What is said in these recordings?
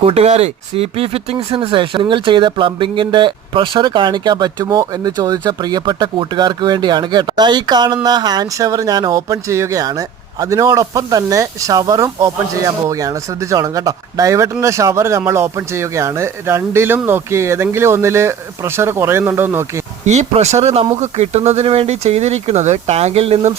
കൂട്ടുകാരെ, CP ഫിറ്റിംഗ്സിന് ശേഷം നിങ്ങൾ ചെയ്ത പ്ലംബിങ്ങിന്റെ പ്രഷർ കാണിക്കാൻ പറ്റുമോ എന്ന് ചോദിച്ച പ്രിയപ്പെട്ട കൂട്ടുകാർക്ക് വേണ്ടിയാണ് കേട്ടോ. ഈ കാണുന്ന ഹാൻഡ് ഷവർ ഞാൻ ഓപ്പൺ ചെയ്യുകയാണ്. അതിനോടൊപ്പം തന്നെ ഷവറും ഓപ്പൺ ചെയ്യാൻ പോവുകയാണ്. ശ്രദ്ധിച്ചോണം കേട്ടോ. ഡൈവേർട്ടറിന്റെ ഷവർ നമ്മൾ ഓപ്പൺ ചെയ്യുകയാണ്. രണ്ടിലും നോക്കി ഏതെങ്കിലും ഒന്നിൽ പ്രഷർ കുറയുന്നുണ്ടോ എന്ന് നോക്കി. ഈ പ്രഷർ നമുക്ക് കിട്ടുന്നതിന് വേണ്ടി ചെയ്തിരിക്കുന്നത് ടാങ്കിൽ നിന്നും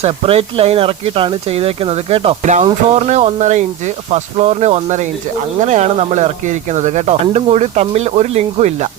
സെപ്പറേറ്റ് ലൈൻ ഇറക്കിയിട്ടാണ് ചെയ്തേക്കുന്നത് കേട്ടോ. ഗ്രൗണ്ട് ഫ്ലോറിന് 1.5 ഇഞ്ച്, ഫസ്റ്റ് ഫ്ലോറിന് 1.5 ഇഞ്ച്, അങ്ങനെയാണ് നമ്മൾ ഇറക്കിയിരിക്കുന്നത് കേട്ടോ. രണ്ടും കൂടി തമ്മിൽ ഒരു ലിങ്കും ഇല്ല.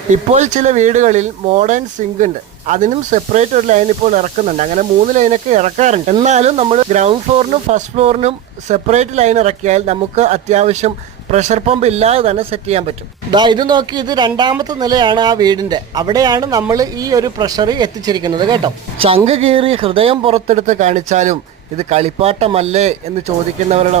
ഇപ്പോൾ ചില വീടുകളിൽ മോഡേൺ സിങ്ക് ഉണ്ട്, അതിനും സെപ്പറേറ്റ് ഒരു ലൈൻ ഇപ്പോൾ ഇറക്കുന്നുണ്ട്. അങ്ങനെ 3 ലൈനൊക്കെ ഇറക്കാറുണ്ട്. എന്നാലും നമ്മൾ ഗ്രൗണ്ട് ഫ്ലോറിനും ഫസ്റ്റ് ഫ്ലോറിനും സെപ്പറേറ്റ് ലൈൻ ഇറക്കിയാൽ നമുക്ക് അത്യാവശ്യം പ്രഷർ പമ്പ് ഇല്ലാതെ തന്നെ സെറ്റ് ചെയ്യാൻ പറ്റും. ഇത് നോക്കി, ഇത് 2ാമത്തെ നിലയാണ് ആ വീടിന്റെ. അവിടെയാണ് നമ്മൾ ഈ ഒരു പ്രഷർ എത്തിച്ചിരിക്കുന്നത് കേട്ടോ. ചങ്ക് കീറി ഹൃദയം പുറത്തെടുത്ത് കാണിച്ചാലും ഇത് കളിപ്പാട്ടമല്ലേ എന്ന് ചോദിക്കുന്നവരുടെ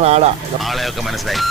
നാടാ. മനസ്സിലായി.